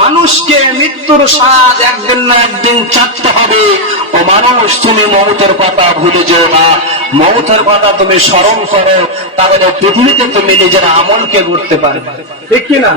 মানুষকে মৃত্যুর স্বাদ একদিন না একদিন চাটতে হবে। ও মানুষ, তুমি মৌতের কথা ভুলে যেও না, মৌতের কথা তুমি স্মরণ করো, তাহলে পৃথিবীতে তুমি নিজের আমলকে করতে পারবে, ঠিক কিনা?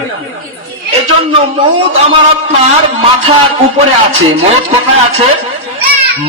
এজন্য মৌত আমার আপনার মাথার উপরে আছে। মৌত কোথায় আছে?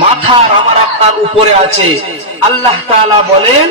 মাথার আমার আপনার উপরে আছে। আল্লাহ তাআলা বলেন,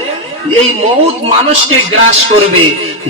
এই মৌত মানুষকে গ্রাস করবে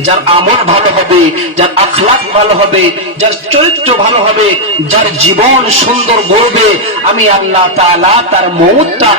যার আমল ভালো হবে, যার আখলাক ভালো হবে, যার চরিত্র ভালো হবে, যার জীবন সুন্দর গড়বে। আমি আল্লাহ তাআলা তার মৌতটা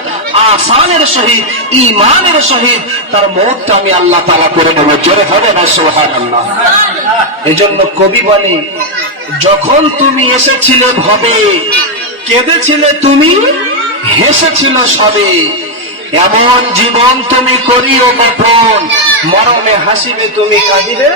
আসানের সহিত, ঈমানের সহিত তার মৌতটা আমি আল্লাহ তাআলা করে নেব। জোরে হবে না সুবহানাল্লাহ? এজন্য কবি বলে, যখন তুমি এসেছিলে ভবে, কেঁদেছিলে তুমি, হেসেছিল সবে, এমন জীবন তুমি করিও গঠন, মরণে হাসিবে তুমি কাঁদিবে।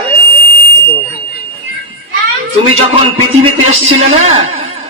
তুমি যখন পৃথিবীতে এসেছিলে না,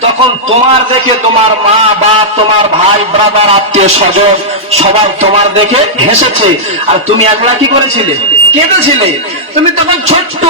তখন তোমার দেখে তোমার মা বাপ, তোমার ভাই ব্রাদার, আত্মীয় স্বজন সবাই তোমার দেখে হেসেছে, আর তুমি একলা কি করেছিলে? কেঁদেছিলে। তুমি তখন ছোট্ট,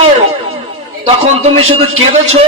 তখন তুমি শুধু কেঁদেছো,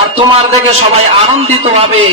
আর তোমার দেখে সবাই আনন্দিত ভাবে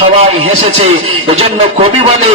সবাই হেসেছে। এজন্য কবি বলে,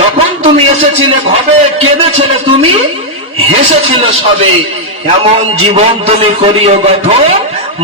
যখন তুমি এসেছিলে ভবে, কেঁদেছিলে তুমি, হেসেছিল সবে, এমন জীবন তুমি করিও গঠন,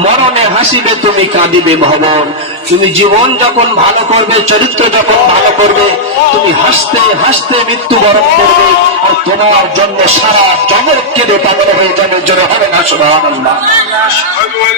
মরণে হাসিবে তুমি কাঁদিবে ভবন। তুমি জীবন যখন ভালো করবে, চরিত্র যখন ভালো করবে, তুমি হাসতে হাসতে মৃত্যুবরণ করবে, আর তোমার জন্য সারা জগৎ কেঁদে পাগল হয়ে যাবে। জোরে হবে না সুবহানাল্লাহ?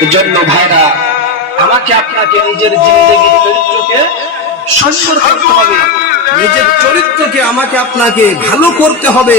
এজন্য ভাইরা, আমাকে আপনাকে নিজের জিন্দেগির চরিত্রকে সুন্দর করতে হবে, নিজের চরিত্রকে আমাকে আপনাকে ভালো করতে হবে।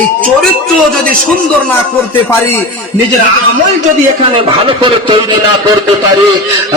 এই চরিত্র যদি সুন্দর না করতে পারি, নিজের আমল যদি এখানে ভালো করে তৈরি না করতে পারি,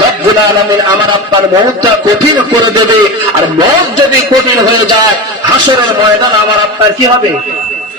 রব্বুল আলামিন আমার আপনার মওতটা কঠিন করে দেবে। আর মওত যদি কঠিন হয়ে যায়, হাসরের ময়দান আমার আপনার কি হবে?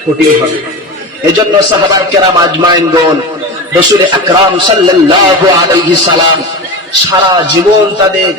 কঠিন হবে। এজন্য সাহাবায়ে কেরাম আজমাইনগণ রাসূল আকরাম সাল্লাল্লাহু আলাইহি সাল্লাম সারা জীবন তাদের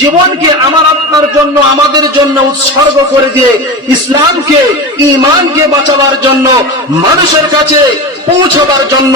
জীবনকে আমার আপনার জন্য, আমাদের জন্য উৎসর্গ করে দিয়ে ইসলামকে, ঈমানকে বাঁচাবার জন্য, মানুষের কাছে পৌঁছাবার জন্য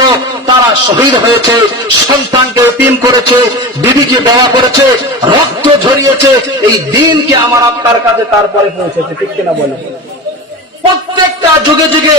তারা শহীদ হয়েছে, সন্তানকে এতিম করেছে, বিবিকে দেওয়া করেছে, রক্ত ঝরিয়েছে, এই দিনকে আমার আপনার কাছে তারপরে পৌঁছেছে, ঠিক কিনা বলেন? প্রত্যেকটা যুগে যুগে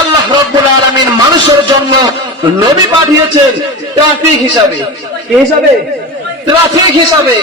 আল্লাহ রাব্বুল আলামিন মানুষের জন্য নবী পাঠিয়েছেন ট্রাফিক হিসাবে। কি হিসাবে? ট্রাফিক হিসাবে।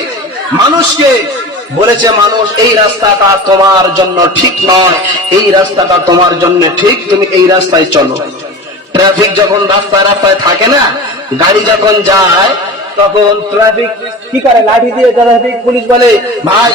মানুষকে বলেছে, মানুষ এই রাস্তাটা তোমার জন্য ঠিক নয়, এই রাস্তাটা তোমার জন্য ঠিক, তুমি এই রাস্তায় চলো। ট্রাফিক যখন রাস্তায় রাস্তায় থাকে না, গাড়ি যখন যায়, তখন ট্রাফিক কি করে? লাঠি দিয়ে ট্রাফিক পুলিশ বলে, ভাই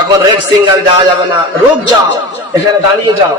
এখন রেড সিগন্যাল যাওয়া যাবে না, রুক যাও, এখানে দাঁড়িয়ে যাও।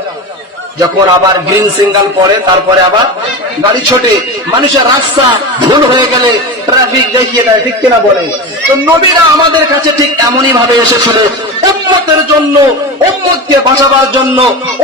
যখন আবার গ্রিন সিগন্যাল পরে, তারপরে আবার গাড়ি ছোটে। মানুষের রাস্তা ভুল হয়ে গেলে ট্রাফিক দেখিয়ে দেয়, ঠিক কিনা বলে? তো নবীরা আমাদের কাছে ঠিক এমনই ভাবে এসেছিল, উম্মতের জন্য, উম্মতকে বাঁচাবার জন্য,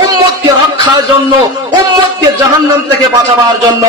উম্মতকে রক্ষার জন্য, উম্মতকে জাহান্নাম থেকে বাঁচাবার জন্য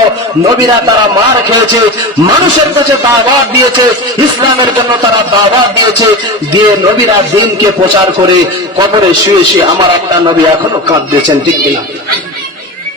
নবীরা তারা মার খেয়েছে, মানুষের কাছে দাওয়াত দিয়েছে, ইসলামের জন্য তারা দাওয়াত দিয়েছে, দিয়ে নবীরা দ্বীনকে প্রচার করে কবরে শুয়ে শুয়ে আমার আপনার নবী এখনো কাঁদতেছেন, ঠিক কিনা?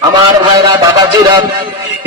আমার ভাইরা, বাবাজিরা,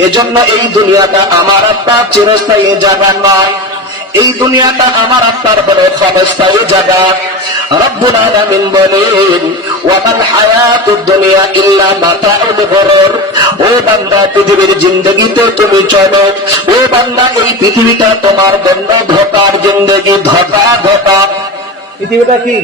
এজন্য এই দুনিয়াটা আমার আপনার চিরস্থায়ী জায়গা নয়, এই দুনিয়াটা আমার আপনার হলো ক্ষণস্থায়ী জায়গা। রব্বুল আলামিন বলেন, ওয়ামাল হায়াতুদ দুনিয়া ইল্লা মাতাউল গুরুর। ও বান্দা, পৃথিবীর জিন্দেগিতে তুমি চলো, ও বান্দা, এই পৃথিবীটা তোমার জন্য ধোঁকার জিন্দেগি, ধোঁকা ধোঁকা। পৃথিবীটা কি?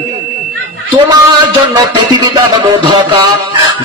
তোমার জন্য পৃথিবীটা হলো ধোঁকা।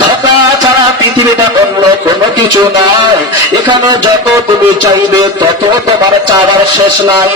ধোঁকা ছাড়া পৃথিবীটা অন্য কোনো কিছু নাই। এখানে যত তুমি চাইবে তত তোমার চাওয়ার শেষ নাই।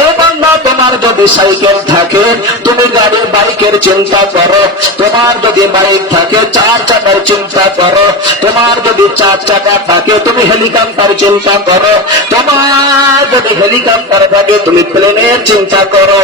ও বান্দা, তোমার যদি সাইকেল থাকে, তুমি গাড়ির বাইকের চিন্তা করো। তোমার যদি বাইক থাকে, 4 চাকার চিন্তা করো। তোমার যদি 4 চাকা থাকে, তুমি হেলিকপ্টার চিন্তা করো। তোমার যদি হেলিকপ্টার থাকে, তুমি প্লেনের চিন্তা করো।